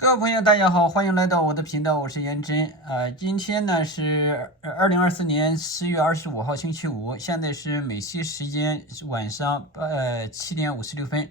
各位朋友，大家好，欢迎来到我的频道，我是严真。今天呢是2024年4月25号星期五，现在是美西时间晚上7点56分。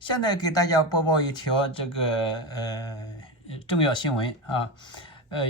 现在给大家播报一条这个重要新闻啊，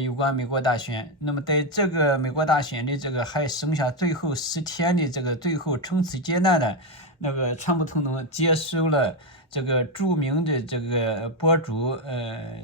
有关美国大选。那么在这个美国大选的这个还剩下最后10天的这个最后冲刺阶段的那个川普总统接受了这个著名的这个博主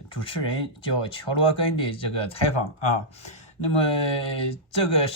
主持人叫乔罗根的这个采访啊。那么这个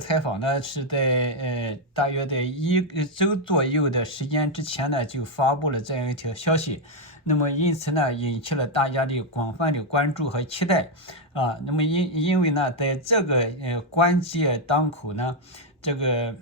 采访呢是在大约在1周左右的时间之前呢就发布了这样一条消息。那么因此呢引起了大家的广泛的关注和期待啊。那么因为呢在这个关键当口呢，这个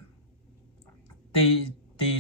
对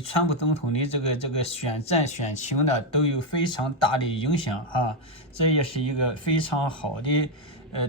川普总统的这个选战选情呢都有非常大的影响啊。这也是一个非常好的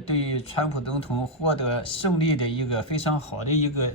对川普总统获得胜利的一个非常好的一个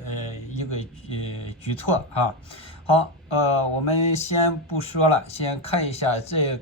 举措啊。好，我们先不说了，先看一下这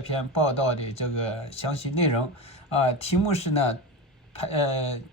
篇报道的这个详细内容啊。题目是呢，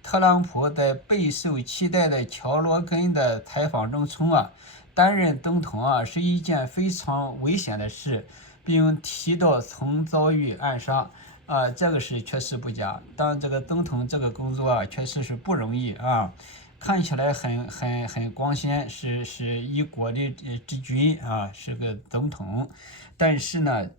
特朗普在备受期待的乔罗根的采访中称啊，担任总统是一件非常危险的事，并提到曾遭遇暗杀啊。这个是确实不假，当这个总统这个工作确实是不容易啊。看起来很光鲜，是一国的之君啊，是个总统，但是呢，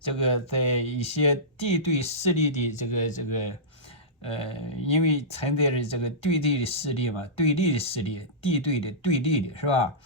这个在一些敌对势力的因为存在着这个对立的势力嘛，对立的势力，敌对的对立的是吧？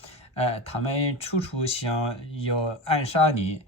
他们处处想要暗杀你，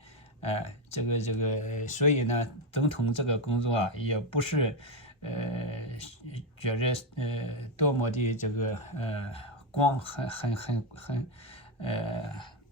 所以呢，总统这个工作也不是觉着多么的这个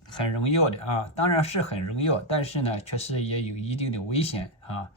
很荣耀的啊。当然是很荣耀，但是呢确实也有一定的危险啊。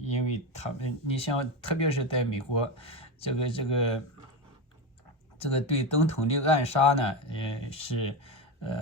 因为他们你像特别是在美国这个对总统的暗杀呢是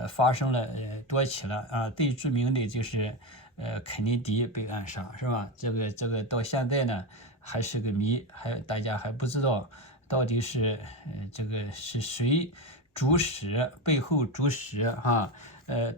发生了多起了啊。最著名的就是肯尼迪被暗杀是吧？这个到现在呢还是个谜，大家还不知道到底是这个是谁背后主使啊。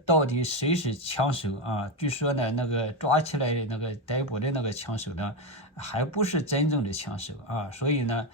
到底谁是枪手啊？据说呢，那个抓起来的那个逮捕的那个枪手呢，还不是真正的枪手啊。所以呢，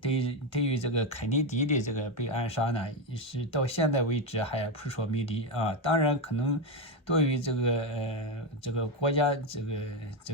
对于这个肯尼迪的这个被暗杀呢，是到现在为止还扑朔迷离啊。当然，可能对于这个国家这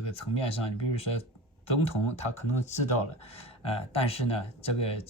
个层面上，你比如说总统他可能知道了，但是呢，这个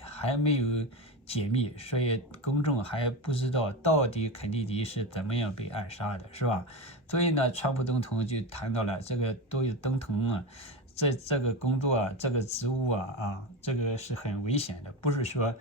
还没有解密，所以公众还不知道到底肯尼迪是怎么样被暗杀的，是吧？所以呢，川普总统就谈到了这个对于总统啊，这个工作这个职务这个是很危险的，不是说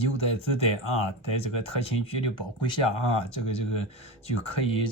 悠哉自在啊，在这个特勤局的保护下啊，这个就可以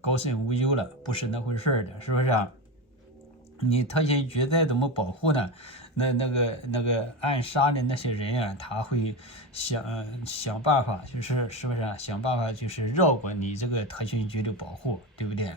高枕无忧了，不是那回事的，是不是啊？你特勤局再怎么保护呢？那个暗杀的那些人啊，他会想办法，是不是啊？想办法就是绕过你这个特勤局的保护，对不对？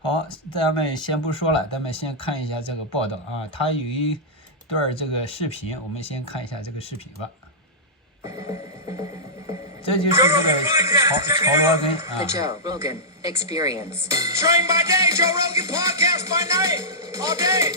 好，咱们先不说了，咱们先看一下这个报道啊。它有一段这个视频，我们先看一下这个视频吧。这就是这个乔罗根啊。 The Joe Rogan Experience. Train by day, Joe Rogan podcast by night, all day.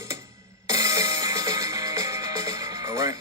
All right,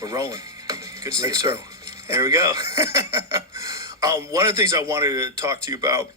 we're rolling. Good to see you, sir. There we go. One of the things I wanted to talk to you about,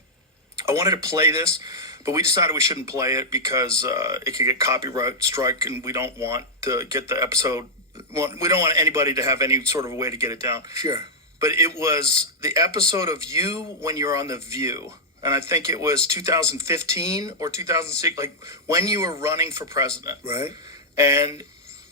I wanted to play this, but we decided we shouldn't play it because it could get copyright strike, and we don't want to get the episode. We don't want anybody to have any sort of way to get it down. Sure. But it was the episode of you when you're on The View. And I think it was 2015 or 2006, like when you were running for president. Right. And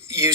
you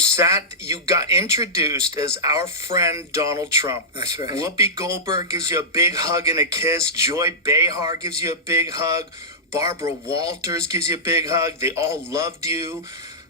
got introduced as our friend Donald Trump. That's right. Whoopi Goldberg gives you a big hug and a kiss. Joy Behar gives you a big hug. Barbara Walters gives you a big hug. They all loved you.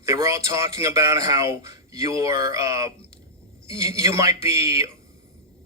They were all talking about how you might be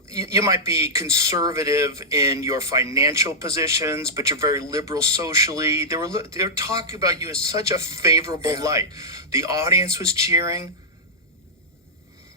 you might be conservative in your financial positions, but you're very liberal socially. They were talking about you in such a favorable light. The audience was cheering.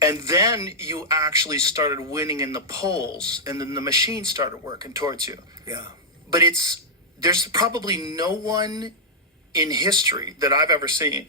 And then you actually started winning in the polls, and then the machine started working towards you. Yeah. But there's probably no one in history that I've ever seen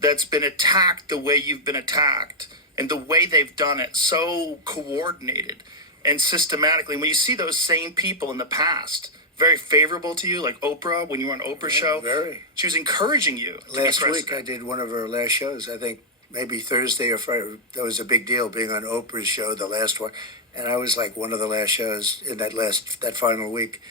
that's been attacked the way you've been attacked, and the way they've done it, so coordinated and systematically. When you see those same people in the past, very favorable to you, like Oprah, when you were on Oprah's show, very. She was encouraging you to Last be week, I did one of her last shows, I think maybe Thursday or Friday. That was a big deal, being on Oprah's show, the last one. And I was like one of the last shows in that final week.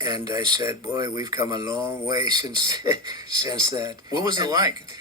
And I said, boy, we've come a long way since that. What was it like?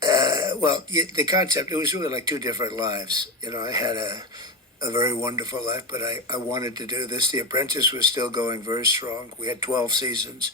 The concept, it was really like two different lives. You know, I had a very wonderful life, but I wanted to do this. The Apprentice was still going very strong. We had 12 seasons,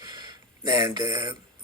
and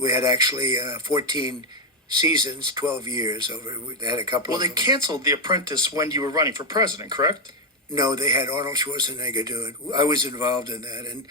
we had actually 14 seasons, 12 years over. They had a couple Well, of they canceled The Apprentice when you were running for president, correct? No, they had Arnold Schwarzenegger do it. I was involved in that, and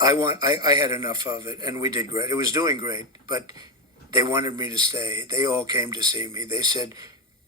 I had enough of it, and we did great. It was doing great, but they wanted me to stay. They all came to see me. They said,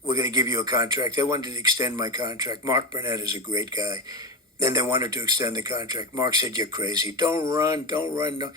we're going to give you a contract. They wanted to extend my contract. Mark Burnett is a great guy. And they wanted to extend the contract. Mark said, you're crazy. Don't run. No.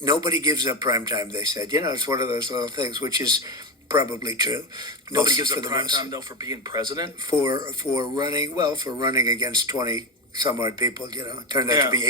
Nobody gives up prime time, they said. You know, it's one of those little things, which is probably true. Nobody gives up prime time, though, for being president? For running against 20 some odd people, you know. It turned out to be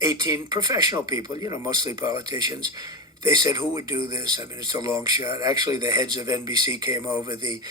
18 professional people, you know, mostly politicians. They said, who would do this? I mean, it's a long shot. Actually, the heads of NBC came over, the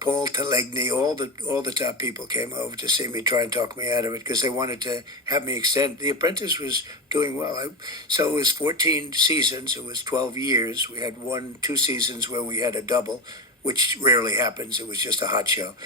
Paul Telegny, all the top people came over to see me, try and talk me out of it, because they wanted to have me extend. The Apprentice was doing well. So it was 14 seasons. It was 12 years. We had 2 seasons where we had a double, which rarely happens. It was just a hot show.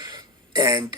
And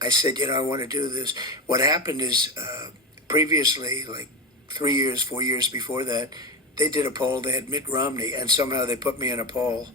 I said, you know, I want to do this. What happened is previously, like 4 years before that, they did a poll. They had Mitt Romney, and somehow they put me in a poll,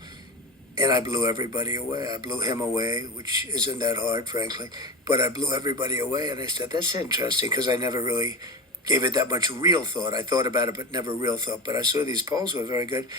and I blew everybody away. I blew him away, which isn't that hard, frankly, but I blew everybody away. And I said, that's interesting, because I never really gave it that much real thought. I thought about it, but never real thought. But I saw these polls were very good.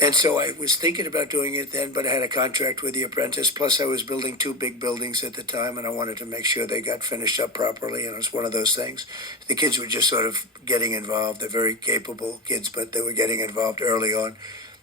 And so I was thinking about doing it then, but I had a contract with The Apprentice. Plus, I was building 2 big buildings at the time, and I wanted to make sure they got finished up properly. And it was one of those things. The kids were just sort of getting involved. They're very capable kids, but they were getting involved early on.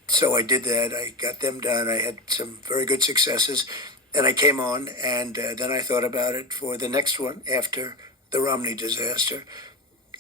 So I did that. I got them done. I had some very good successes. And I came on, and then I thought about it for the next one after the Romney disaster.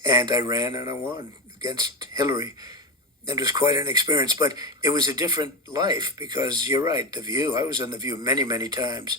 And I ran, and I won against Hillary. And it was quite an experience, but it was a different life, because you're right, The View, I was on The View many, many times,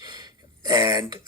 and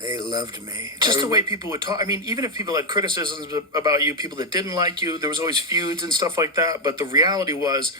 they loved me. Just the way people would talk. I mean, even if people had criticisms about you, people that didn't like you, there was always feuds and stuff like that, but the reality was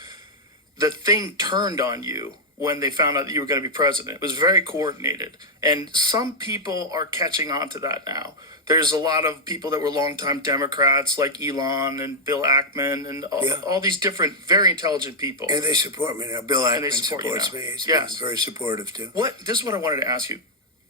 the thing turned on you when they found out that you were going to be president. It was very coordinated, and some people are catching on to that now. There's a lot of people that were longtime Democrats, like Elon and Bill Ackman and all these different, very intelligent people. And they support me now. Bill Ackman supports me. He's been very supportive, too. This is what I wanted to ask you.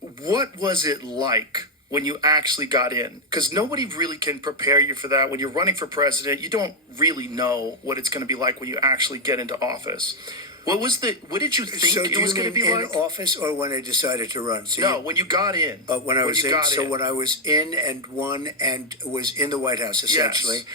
What was it like when you actually got in? Because nobody really can prepare you for that. When you're running for president, you don't really know what it's going to be like when you actually get into office. What did you think it was going to be like? In office, or when I decided to run? No, when you got in. When I was in. So when I was in and won and was in the White House, essentially. Yes.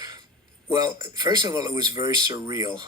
Well, first of all, it was very surreal.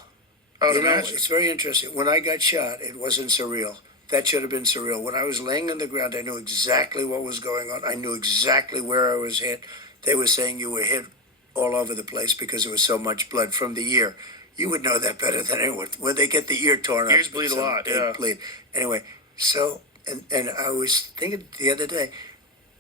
It's very interesting. When I got shot, it wasn't surreal. That should have been surreal. When I was laying on the ground, I knew exactly what was going on. I knew exactly where I was hit. They were saying you were hit all over the place because there was so much blood from the ear. You would know that better than anyone. When they get the ear torn up. Ears bleed a lot, yeah. Bleed. Anyway, so, and I was thinking the other day,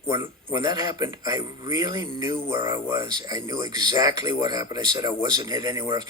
when that happened, I really knew where I was. I knew exactly what happened. I said I wasn't hit anywhere else.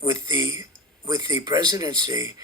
With the presidency,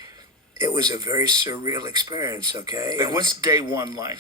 it was a very surreal experience, okay? Like, what's day one like?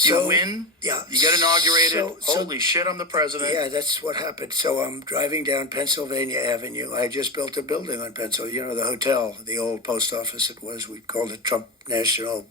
You win, you get inaugurated, holy shit, I'm the president. Yeah, that's what happened. So I'm driving down Pennsylvania Avenue. I just built a building on Pennsylvania, you know, the hotel, the old post office it was. We called it Trump National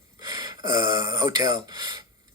Hotel.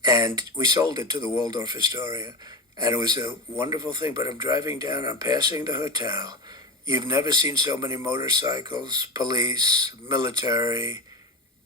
And we sold it to the Waldorf Astoria. And it was a wonderful thing. But I'm driving down, I'm passing the hotel. You've never seen so many motorcycles, police, military.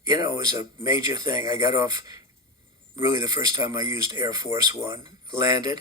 You know, it was a major thing. I got off, really the first time I used Air Force One, landed,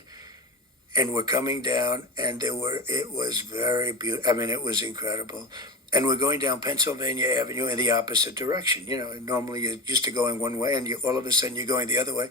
and we're coming down, and it was very beautiful. I mean, it was incredible. And we're going down Pennsylvania Avenue in the opposite direction. You know, normally you're used to going one way, and all of a sudden you're going the other way.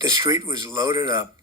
The street was loaded up,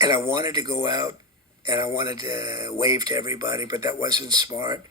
and I wanted to go out, and I wanted to wave to everybody, but that wasn't smart.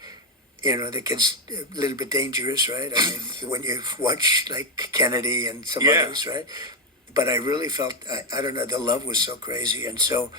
You know, that gets a little bit dangerous, right? I mean, when you watch like Kennedy and some others, right? But I really felt, I don't know, the love was so crazy. And so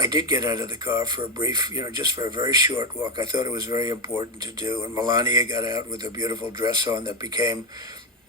I did get out of the car for a brief, you know, just for a very short walk. I thought it was very important to do. And Melania got out with a beautiful dress on that became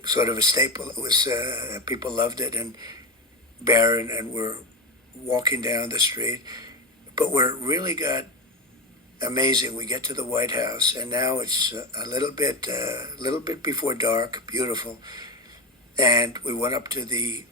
sort of a staple. It was, people loved it. And Barron, and we're walking down the street. But where it really got amazing, we get to the White House, and now it's a little bit before dark, beautiful. And we went up to the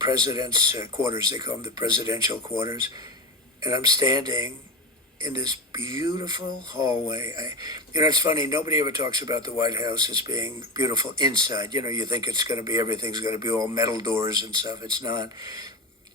president's quarters. They call them the presidential quarters. And I'm standing in this beautiful hallway. You know, it's funny, nobody ever talks about the White House as being beautiful inside. You know, you think it's going to be, everything's going to be all metal doors and stuff. It's not.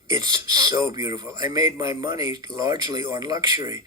It's so beautiful. I made my money largely on luxury.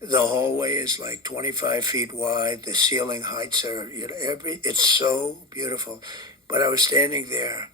The hallway is like 25 feet wide. The ceiling heights are, you know, it's so beautiful. But I was standing there,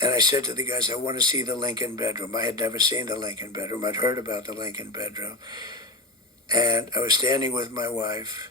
and I said to the guys, I want to see the Lincoln bedroom. I had never seen the Lincoln bedroom. I'd heard about the Lincoln bedroom. And I was standing with my wife.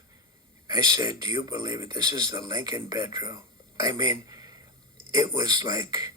I said, do you believe it? This is the Lincoln bedroom. I mean, it was like,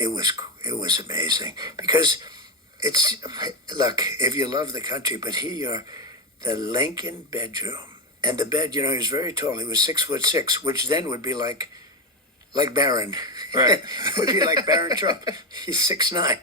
it was amazing. Because it's, look, if you love the country, but here you are, the Lincoln bedroom. And the bed, you know, he was very tall. He was 6'6", which then would be like Barron. Right. Would be like Barron Trump. He's 6'9",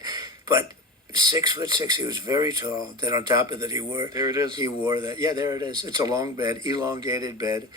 but 6'6". He was very tall. Then on top of that, There it is. He wore that. Yeah, there it is. It's a long bed, elongated bed.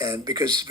And because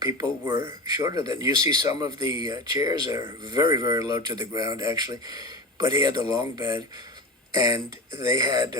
people were shorter than, you see some of the chairs are very, very low to the ground, actually. But he had the long bed, and they had,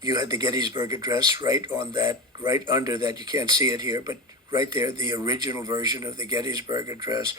you had the Gettysburg Address right on that, right under that. You can't see it here, but right there, the original version of the Gettysburg Address.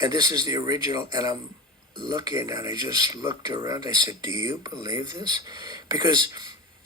And this is the original, and I'm looking, and I just looked around. I said, do you believe this? Because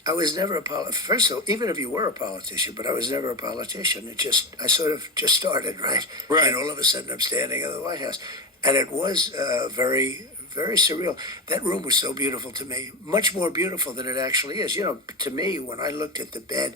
I was never a politician. First of all, even if you were a politician, but I was never a politician. I sort of just started, right? Right. And all of a sudden I'm standing in the White House. And it was very, very surreal. That room was so beautiful to me, much more beautiful than it actually is. You know, to me, when I looked at the bed,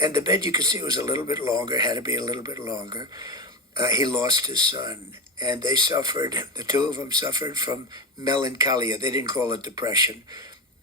and the bed you could see was a little bit longer, had to be a little bit longer. He lost his son, and they suffered, the two of them suffered from melancholia. They didn't call it depression.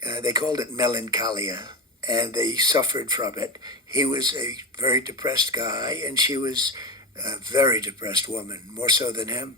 They called it melancholia. And they suffered from it. He was a very depressed guy, and she was a very depressed woman, more so than him.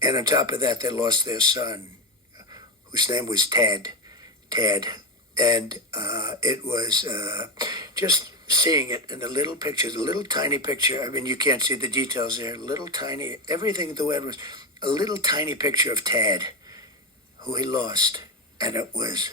And on top of that, they lost their son, whose name was Ted. And it was just seeing it in the little picture, the little tiny picture. I mean, you can't see the details there. Little tiny, everything the way it was, a little tiny picture of Tad, who he lost. And it was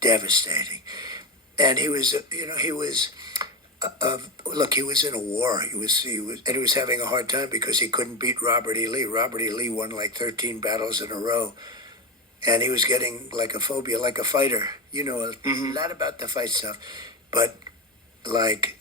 devastating. And he was, he was in a war. He was having a hard time because he couldn't beat Robert E. Lee. Robert E. Lee won like 13 battles in a row. And he was getting like a phobia, like a fighter. You know, a lot about the fight stuff. But like,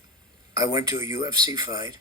I went to a UFC fight,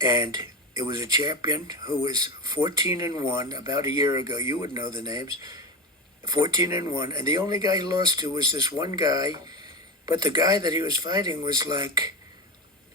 and it was a champion who was 14-1 about a year ago. You would know the names. 14-1. And the only guy he lost to was this one guy. But the guy that he was fighting was like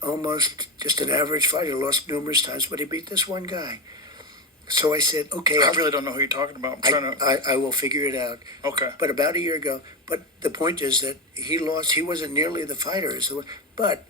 almost just an average fighter, lost numerous times, but he beat this one guy. So I said, okay. I really don't know who you're talking about. I will figure it out. Okay. But about a year ago, but the point is that he lost. He wasn't nearly the fighter. But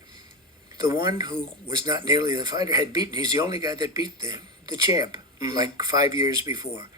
the one who was not nearly the fighter had beaten. He's the only guy that beat the champ like 5 years before.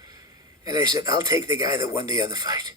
And I said, I'll take the guy that won the other fight.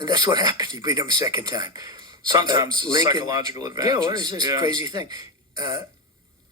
And that's what happened. He beat him a second time. Sometimes Lincoln, psychological advantages. Yeah, what is this crazy thing?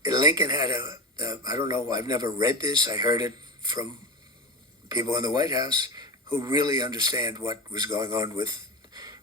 Lincoln had I don't know, I've never read this. I heard it from people in the White House who really understand what was going on with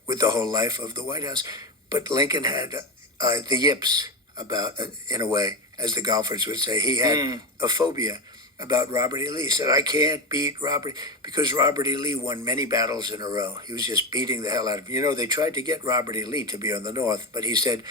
the whole life of the White House. But Lincoln had the yips about, in a way, as the golfers would say. He had a phobia about Robert E. Lee. He said, I can't beat Robert, because Robert E. Lee won many battles in a row. He was just beating the hell out of him. You know, they tried to get Robert E. Lee to be on the North, but he said,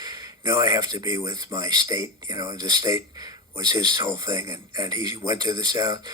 no, I have to be with my state. You know, the state was his whole thing, and he went to the South.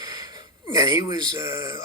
And he was,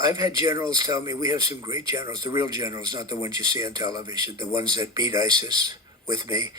I've had generals tell me, we have some great generals, the real generals, not the ones you see on television, the ones that beat ISIS with me.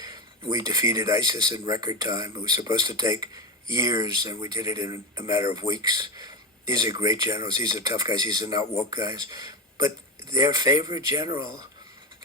We defeated ISIS in record time. It was supposed to take years, and we did it in a matter of weeks. These are great generals. These are tough guys. These are not woke guys. But their favorite general,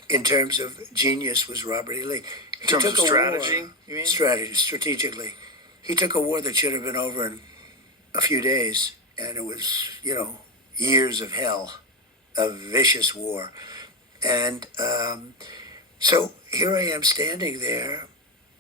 in terms of genius, was Robert E. Lee. In terms of strategy, you mean? Strategy, strategically. He took a war that should have been over in a few days, and it was, you know, years of hell, a vicious war. And so here I am standing there,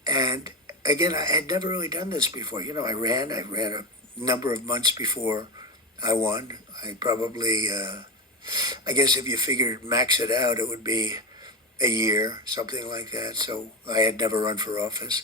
and again, I had never really done this before. You know, I ran a number of months before I won. I probably, I guess if you figured max it out, it would be a year, something like that. So I had never run for office.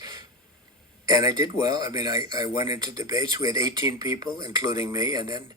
And I did well. I mean, I went into debates. We had 18 people, including me, and then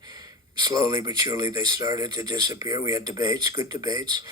slowly but surely they started to disappear. We had debates, good debates.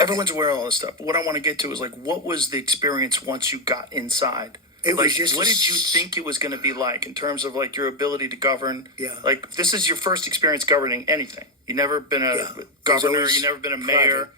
Everyone's aware of all this stuff. What I want to get to is, like, what was the experience once you got inside? It like, was just what did you think it was going to be like in terms of, like, your ability to govern? Yeah. Like, this is your first experience governing anything. You've never been a governor. You've never been a mayor.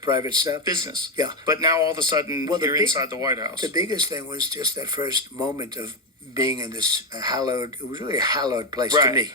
Private stuff. Business. Yeah. But now all of a sudden you're inside the White House. The biggest thing was just that first moment of being in this hallowed. It was really a hallowed place to me.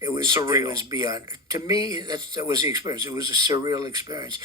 It was surreal. It was beyond. To me, that was the experience. It was a surreal experience.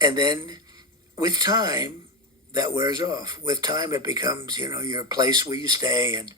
And then, with time, that wears off. With time, it becomes, you know, your place where you stay. And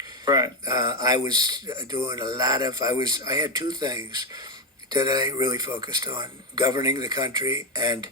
I was doing a lot of. I had two things that I really focused on: governing the country and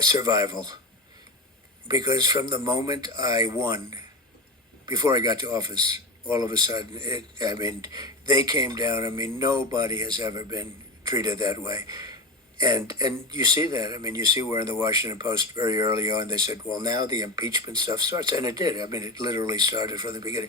survival. Because from the moment I won, before I got to office, all of a sudden, they came down. I mean, nobody has ever been treated that way. And you see that. I mean, you see where in the Washington Post very early on they said, well, now the impeachment stuff starts. And it did. I mean, it literally started from the beginning.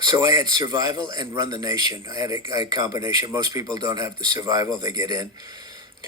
So I had survival and run the nation. I had a combination. Most people don't have the survival. They get in.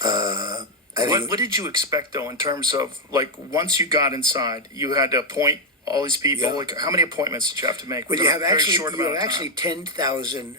What did you expect, though, in terms of, like, once you got inside, you had to appoint all these people? Yeah. Like, how many appointments did you have to make? Well, you have actually 10,000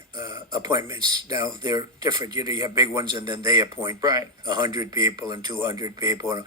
appointments. Now, they're different. You know, you have big ones, and then they appoint 100 people and 200 people.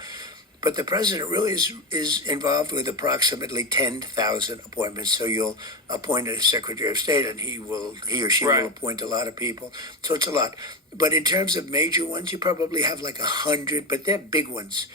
But the president really is involved with approximately 10,000 appointments. So you'll appoint a Secretary of State, and he or she will appoint a lot of people. So it's a lot. But in terms of major ones, you probably have like 100, but they're big ones.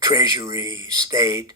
Treasury, state,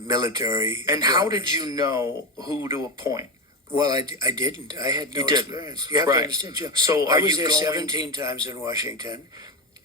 military. And how did you know who to appoint? Well, I didn't. I had no experience. You have to understand. Joe. So I was there 17 times in Washington,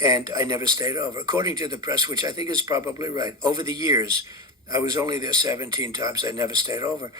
and I never stayed over. According to the press, which I think is probably right, over the years, I was only there 17 times. I never stayed over.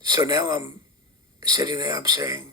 So now I'm sitting there, I'm saying,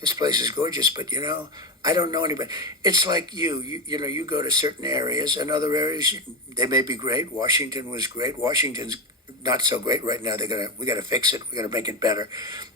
this place is gorgeous, but, you know, I don't know anybody. It's like you know, you go to certain areas, and other areas, they may be great. Washington was great. Washington's not so great right now. We got to fix it. We got to make it better.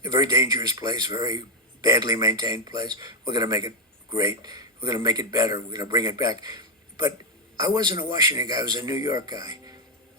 A very dangerous place, very badly maintained place. We're going to make it great. We're going to make it better. We're going to bring it back. But I wasn't a Washington guy. I was a New York guy.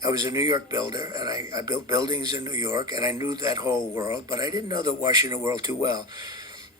I was a New York builder, and I built buildings in New York, and I knew that whole world, but I didn't know the Washington world too well.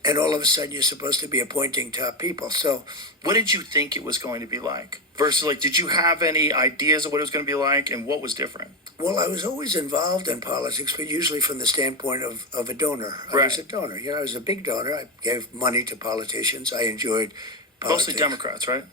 And all of a sudden, you're supposed to be appointing top people. So what did you think it was going to be like? Versus, like, did you have any ideas of what it was going to be like, and what was different? Well, I was always involved in politics, but usually from the standpoint of a donor. I was a donor. You know, I was a big donor. I gave money to politicians. I enjoyed politics. Mostly Democrats, right?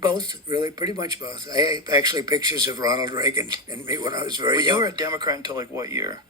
Both, really, pretty much both. I actually pictures of Ronald Reagan and me when I was very young. You were a Democrat until, like, what year?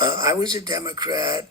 I was a Democrat.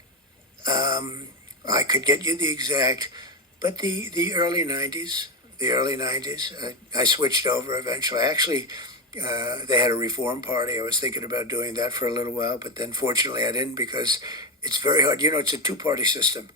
I could get you the exact, but the early 90s. I switched over eventually. Actually, they had a Reform Party. I was thinking about doing that for a little while, but then fortunately I didn't, because it's very hard. You know, it's a two-party system,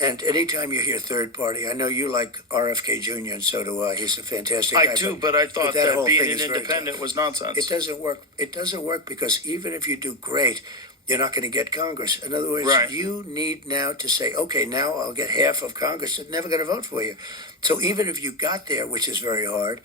And anytime you hear third party, I know you like RFK Jr. and so do I. He's a fantastic guy. I do, but I thought that whole being thing an is very independent tough. was nonsense. It doesn't work. It doesn't work because even if you do great, you're not going to get Congress. In other words, Right. you need now to say, okay, now I'll get half of Congress that's never going to vote for you. So even if you got there, which is very hard,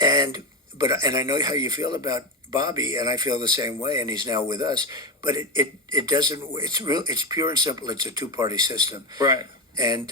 and I know how you feel about Bobby, and I feel the same way, and he's now with us. But it doesn't. It's pure and simple. It's a two-party system. Right. And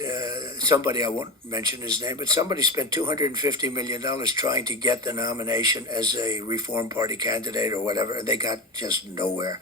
somebody, I won't mention his name, but somebody spent $250 million trying to get the nomination as a Reform Party candidate or whatever, and they got just nowhere.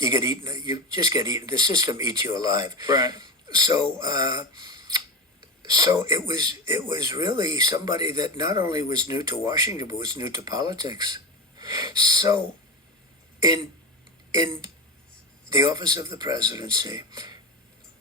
You get eaten. You just get eaten. The system eats you alive. Right. So it was really somebody that not only was new to Washington, but was new to politics. So in the office of the presidency,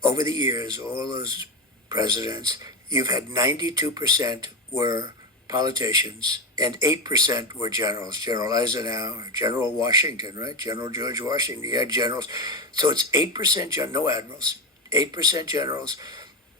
over the years, all those presidents, you've had 92% were politicians and 8% were generals. General Eisenhower, General Washington, right? General George Washington, you had generals. So it's 8% no admirals, 8% generals,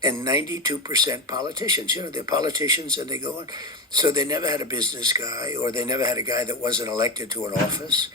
and 92% politicians. You know, they're politicians and they go on. So they never had a business guy, or they never had a guy that wasn't elected to an office.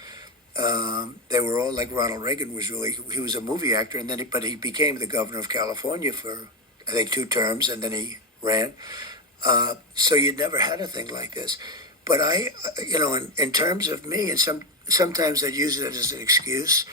They were all like Ronald Reagan he was a movie actor, and then but he became the governor of California for, I think, 2 terms, and then he ran. So you'd never had a thing like this. But in terms of me, and sometimes I'd use it as an excuse,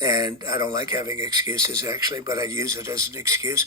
and I don't like having excuses actually, but I'd use it as an excuse.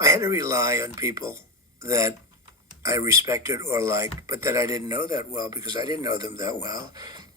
I had to rely on people that I respected or liked, but that I didn't know that well because I didn't know them that well.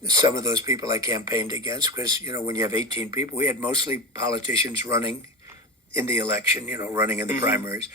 Some of those people I campaigned against because, when you have 18 people, we had mostly politicians running in the election, running in the primaries.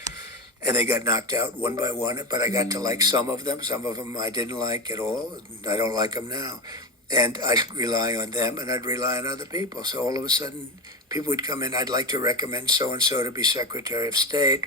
And they got knocked out one by one, but I got to like some of them. Some of them I didn't like at all. I don't like them now. And I'd rely on them and I'd rely on other people. So all of a sudden, people would come in, I'd like to recommend so-and-so to be Secretary of State.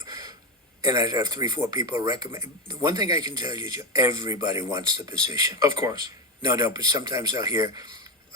And I'd have 3-4 people recommend. One thing I can tell you, Joe, everybody wants the position. Of course. No, but sometimes I'll hear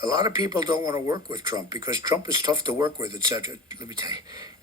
a lot of people don't want to work with Trump because Trump is tough to work with, etc. Let me tell you,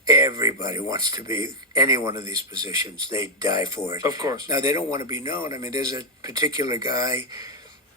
everybody wants to be any one of these positions. They die for it. Of course. Now, they don't want to be known. I mean, there's a particular guy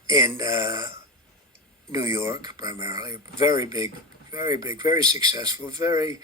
in New York, primarily, very big, very successful, very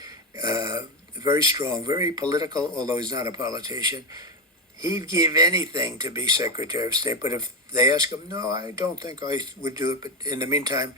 strong, very political, although he's not a politician. He'd give anything to be Secretary of State, but if they ask him, no, I don't think I would do it. But in the meantime,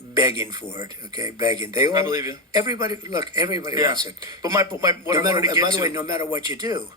begging for it, okay, begging. I believe you. Everybody wants it. But what I wanted to get by the to... way, no matter what you do,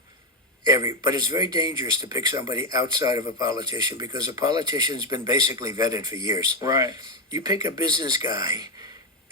but it's very dangerous to pick somebody outside of a politician because a politician's been basically vetted for years. Right. You pick a business guy,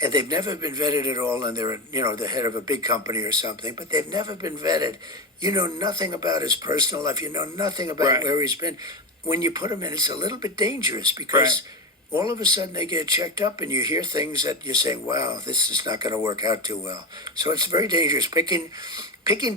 and they've never been vetted at all, and they're, the head of a big company or something, but they've never been vetted. You know nothing about his personal life. You know nothing about where he's been. When you put him in, it's a little bit dangerous because all of a sudden they get checked up and you hear things that you're saying, wow, this is not going to work out too well. So it's very dangerous. Picking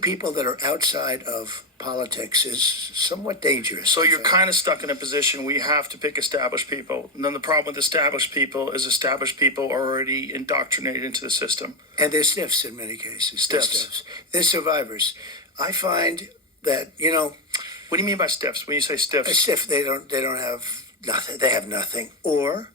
people that are outside of politics is somewhat dangerous. So you're kind of stuck in a position where you have to pick established people. And then the problem with established people is established people are already indoctrinated into the system. And they're stiffs in many cases. Stiffs. They're survivors. I find that, What do you mean by stiffs? When you say stiffs? a stiff, they don't have nothing. They have nothing. Or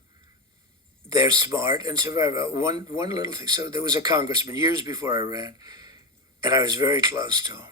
they're smart and survive. One little thing. So there was a congressman years before I ran, and I was very close to him.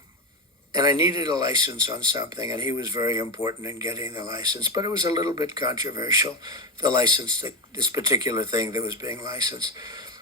And I needed a license on something, and he was very important in getting the license. But it was a little bit controversial, the license, this particular thing that was being licensed.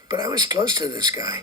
But I was close to this guy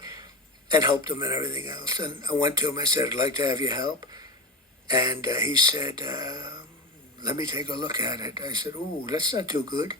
and helped him and everything else. And I went to him, I said, I'd like to have your help. And he said, let me take a look at it. I said, ooh, that's not too good.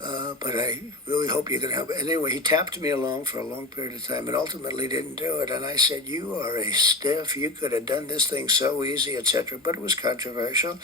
But I really hope you can help. And anyway, he tapped me along for a long period of time and ultimately didn't do it. And I said, you are a stiff. You could have done this thing so easy, etc. But it was controversial.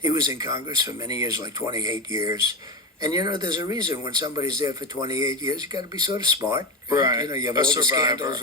He was in Congress for many years, like 28 years. And, there's a reason when somebody's there for 28 years, you got to be sort of smart. Right. You have all the scandals.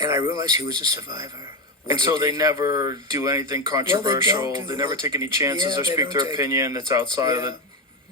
And I realized he was a survivor. And so they never do anything controversial. Well, they never take any chances or speak their opinion that's outside of the...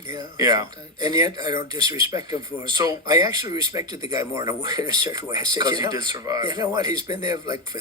Yeah. Sometimes. And yet I don't disrespect him for it. So- I actually respected the guy more in a certain way. I said, Because you he know, did survive. You know what? He's been there like for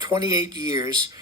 28 years,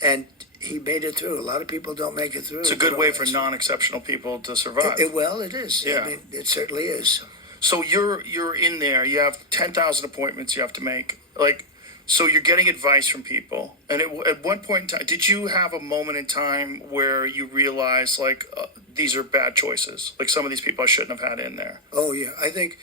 and he made it through. A lot of people don't make it through. It's a good way for non-exceptional people to survive. Well, it is. Yeah. I mean, it certainly is. So you're in there. You have 10,000 appointments you have to make. Like, so you're getting advice from people. And at one point in time, did you have a moment in time where you realized, like, these are bad choices? Like, some of these people I shouldn't have had in there. Oh, yeah. I think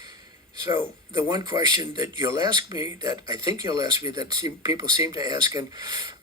so. The one question that you'll ask me, that I think you'll ask me, that people seem to ask, and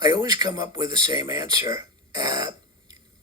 I always come up with the same answer.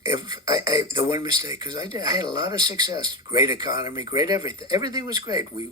If the one mistake, because I had a lot of success, great economy, great everything. Everything was great. We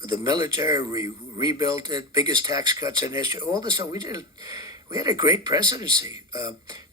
the military, we rebuilt it, biggest tax cuts in history, all this stuff. We had a great presidency.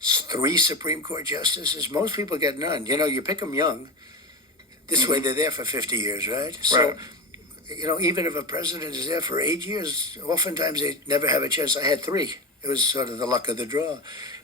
3 Supreme Court justices. Most people get none. You know, you pick them young. This way they're there for 50 years, right? So, Right. you know, even if a president is there for 8 years, oftentimes they never have a chance. I had 3. It was sort of the luck of the draw.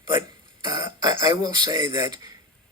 But I will say that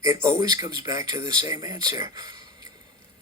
it always comes back to the same answer.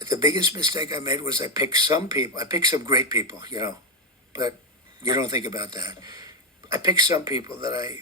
The biggest mistake I made was I picked some people. I picked some great people, you know, but you don't think about that. I picked some people that I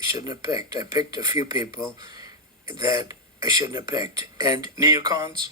shouldn't have picked. I picked a few people that I shouldn't have picked. And Neocons?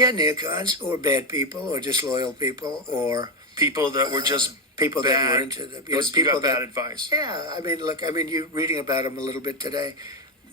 yeah, neocons or bad people or disloyal people or People that were just people bad. that were into the You got bad advice. Yeah, I mean, look, I mean, you're reading about him a little bit today.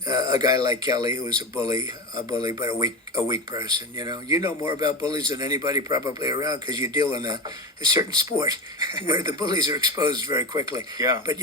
A guy like Kelly, who was a bully, but a weak person. You know more about bullies than anybody probably around because you deal in a certain sport where the bullies are exposed very quickly. Yeah. But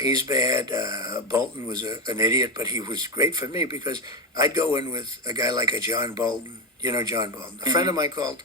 he's bad. Bolton was an idiot, but he was great for me because I'd go in with a guy like a John Bolton. You know John Bolton. A friend of mine called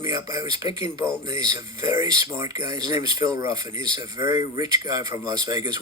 me up. I was picking Bolton, and he's a very smart guy. His name is Phil Ruffin. He's a very rich guy from Las Vegas.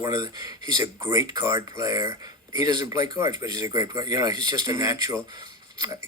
He's a great card player. He doesn't play cards, but he's a great player. He's just a natural.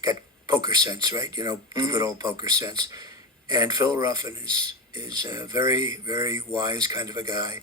Got poker sense, right? The good old poker sense. And Phil Ruffin is a very, very wise kind of a guy,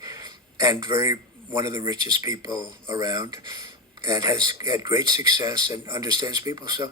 and one of the richest people around, and has had great success and understands people. So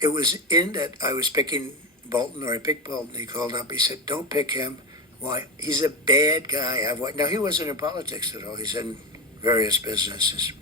it was in that I was picking Bolton, or I picked Bolton. He called up. He said, "Don't pick him. Why? He's a bad guy." Now, he wasn't in politics at all. He's in various businesses.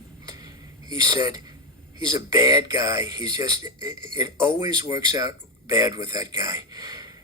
He said, "He's a bad guy. It always works out bad with that guy."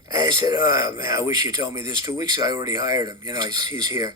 And I said, "Oh man, I wish you told me this 2 weeks ago. I already hired him. He's here."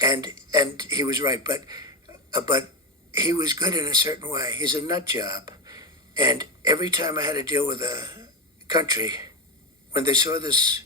And he was right, but he was good in a certain way. He's a nut job, and every time I had to deal with a country, when they saw this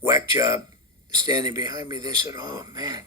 whack job standing behind me, they said, "Oh man,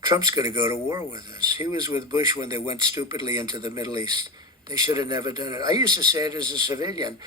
Trump's going to go to war with us." He was with Bush when they went stupidly into the Middle East. They should have never done it. I used to say it as a civilian.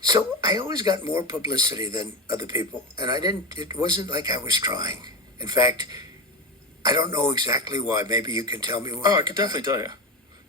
So I always got more publicity than other people, and it wasn't like I was trying. In fact, I don't know exactly why. Maybe you can tell me why. Oh, I could definitely tell you.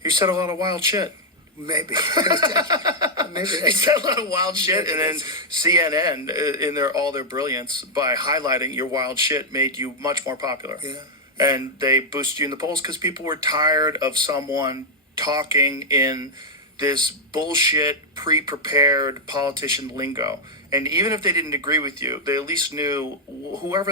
You said a lot of wild shit. Maybe. He said a lot of wild shit, and then CNN, in all their brilliance, by highlighting your wild shit, made you much more popular. Yeah. And they boosted you in the polls because people were tired of someone talking in this bullshit, pre-prepared politician lingo. And even if they didn't agree with you, they at least knew whoever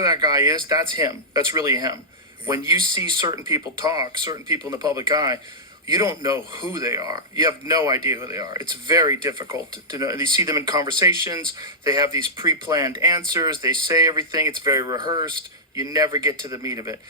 that guy is, that's him. That's really him. Yeah. When you see certain people talk, certain people in the public eye, you don't know who they are. You have no idea who they are. It's very difficult to know. You see them in conversations. They have these pre-planned answers. They say everything. It's very rehearsed. You never get to the meat of it.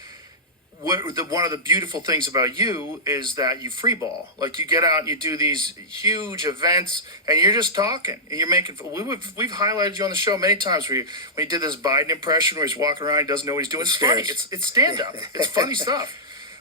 One of the beautiful things about you is that you freeball. Like, you get out and you do these huge events, and you're just talking, and you're making. We've highlighted you on the show many times when you did this Biden impression where he's walking around, he doesn't know what he's doing. It's funny. It's stand up. It's funny stuff,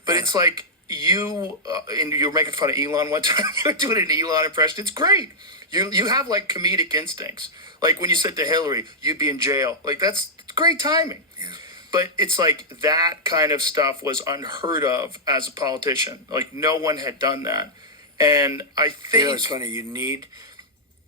but it's like you and you were making fun of Elon one time. You were doing an Elon impression. It's great. You have like comedic instincts. Like when you said to Hillary, "You'd be in jail." Like that's great timing. Yeah. But it's like that kind of stuff was unheard of as a politician. Like no one had done that. And I think... it's funny. You need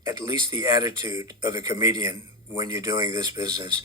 at least the attitude of a comedian when you're doing this business.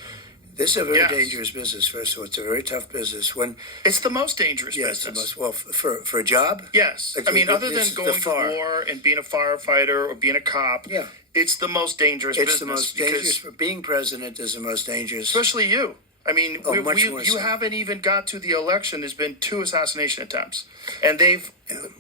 This is a very Yes. dangerous business. First of all, it's a very tough business. When It's the most dangerous yes, the business. most, well, for a job. Yes. Like, I mean, other than it's going the to far. war and being a firefighter or being a cop, Yeah. it's the most dangerous It's business. the most dangerous. For being president is the most dangerous. Especially you. I mean, Oh, much more you so. haven't even got to the election. There's been 2 assassination attempts, and they've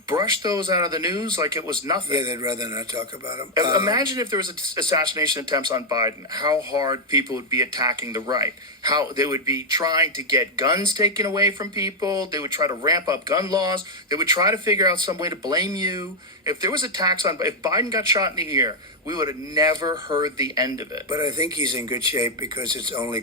brushed those out of the news like it was nothing. Yeah, they'd rather not talk about them. Imagine if there was assassination attempts on Biden, how hard people would be attacking the right, how they would be trying to get guns taken away from people. They would try to ramp up gun laws. They would try to figure out some way to blame you. If there was attacks on, if Biden got shot in the ear, we would have never heard the end of it. But I think he's in good shape because it's only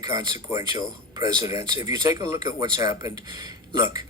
consequential presidents. If you take a look at what's happened, look,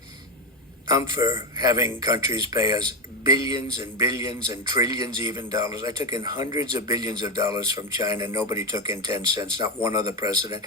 I'm for having countries pay us billions and billions and trillions even dollars. I took in hundreds of billions of dollars from China. Nobody took in 10 cents, not one other president.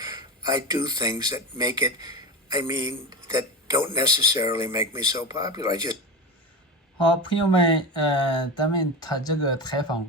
I do things that make it, that don't necessarily make me so popular. I just 好，朋友们，他这个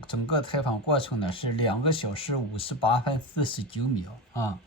整个采访过程呢是2个小时58分49秒啊，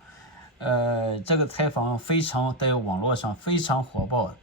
这个采访在网络上非常火爆，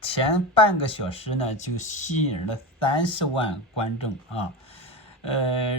前半个小时呢就吸引了30万观众啊，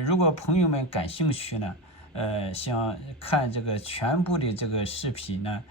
如果朋友们感兴趣呢，想看这个全部的这个视频呢。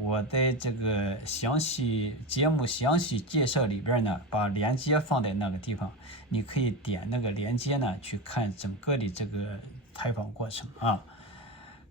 我在这个节目详细介绍里边呢，把链接放在那个地方，你可以点那个链接呢去看整个的这个采访过程啊。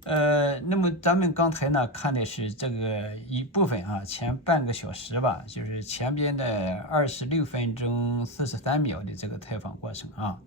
那么咱们刚才呢看的是这个一部分啊，前半个小时吧，就是前边的26分钟43秒的这个采访过程啊。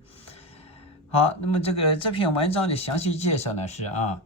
好，那么这篇文章的详细介绍呢是啊。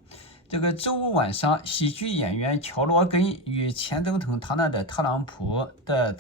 这个周五晚上，喜剧演员乔罗根与前总统唐纳德特朗普的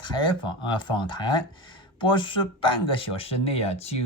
访谈播出半个小时内啊，就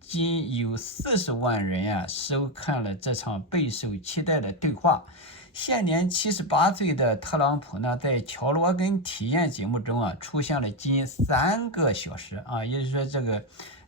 仅有40万人啊收看了这场备受期待的对话。现年78岁的特朗普呢，在乔罗根体验节目中啊出现了近3个小时啊，也就是说这个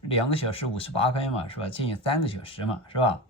2个小时58分嘛，是吧？近3个小时嘛，是吧？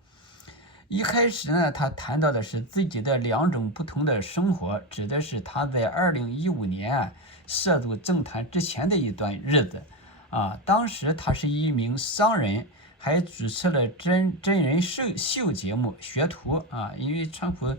一开始呢，他谈到的是自己的2种不同的生活，指的是他在2015年涉足政坛之前的一段日子啊。当时他是一名商人，还主持了真人秀节目《学徒》啊。因为川普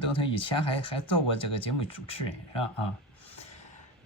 总统以前还做过这个节目主持人，是吧啊？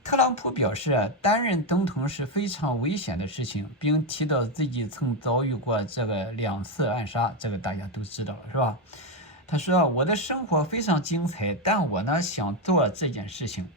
特朗普表示，担任总统是非常危险的事情，并提到自己曾遭遇过这个2次暗杀，这个大家都知道了，是吧？他说：“我的生活非常精彩，但我呢想做这件事情。”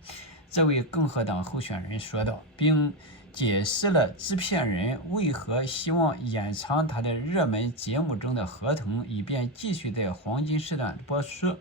这位共和党候选人说道，并解释了制片人为何希望延长他的热门节目中的合同，以便继续在黄金时段播出。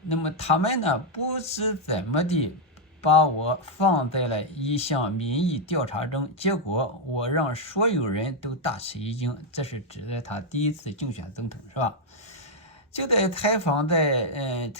那么他们呢不知怎么地把我放在了一项民意调查中，结果我让所有人都大吃一惊。这是指的他第一次竞选总统，是吧？就在采访在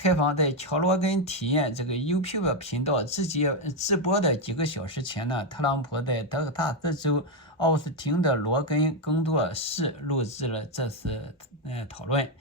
乔罗根体验这个 YouTube 频道直播的几个小时前呢，特朗普在德克萨斯州奥斯汀的罗根工作室录制了这次讨论。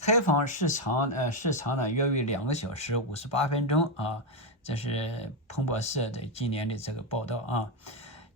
采访时长呢约为2个小时58分钟啊，这是彭博社的今年的这个报道啊。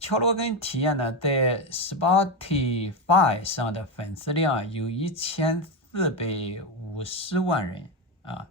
乔罗根体验呢在 Spotify 上的粉丝量有1450万人啊，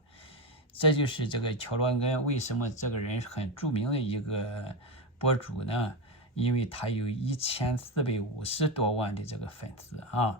这就是这个乔罗根为什么这个人很著名的一个博主呢？因为他有1450多万的这个粉丝啊。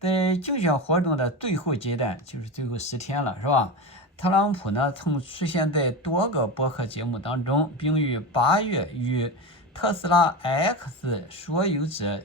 在竞选活动的最后阶段，就是最后10天了，是吧？特朗普呢曾出现在多个播客节目当中，并于8月与特斯拉 X 所有者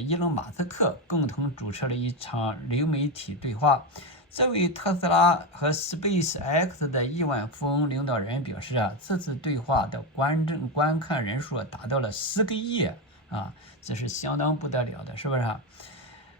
伊隆马斯克共同主持了一场流媒体对话。这位特斯拉和 SpaceX 的亿万富翁领导人表示这次对话的观看人数达到了10个亿啊，这是相当不得了的，是不是？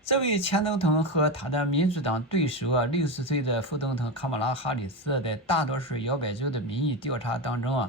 这位前总统和他的民主党对手60岁的副总统卡马拉哈里斯在大多数摇摆州的民意调查当中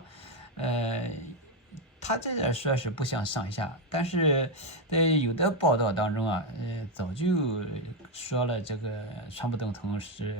他这点说是不相上下，但是在有的报道当中啊，早就说了这个川普总统是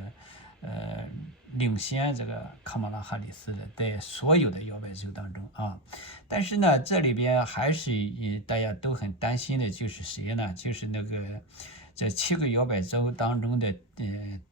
领先这个卡马拉哈里斯的，在所有的摇摆州当中啊。但是呢，这里边还是大家都很担心的，就是谁呢？就是那个这7个摇摆州当中的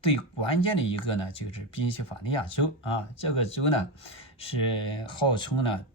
最关键的一个呢，就是宾夕法尼亚州啊。这个州呢是号称呢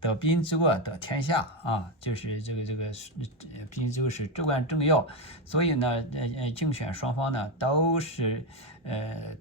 得宾州啊得天下啊，就是这个宾州是至关重要，所以呢竞选双方呢都是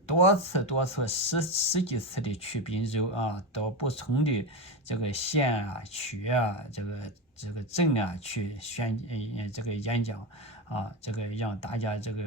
多次十几次的去宾州啊，到不同的这个县啊区啊这个镇啊去这个演讲啊，这个让大家这个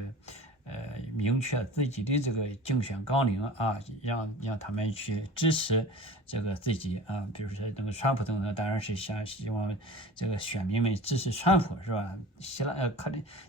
明确自己的这个竞选纲领啊，让他们去支持这个自己啊。比如说这个川普总统当然是希望这个选民们支持川普，是吧？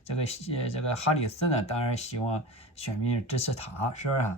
这个哈里斯呢，当然希望选民支持他，是不是？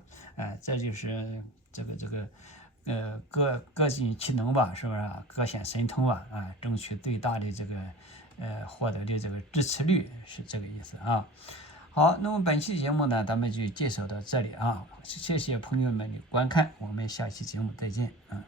这就是这个各尽其能吧，是不是？各显神通吧，争取最大的这个获得的这个支持率，是这个意思啊。好，那么本期节目呢，咱们就介绍到这里啊，谢谢朋友们的观看，我们下期节目再见啊。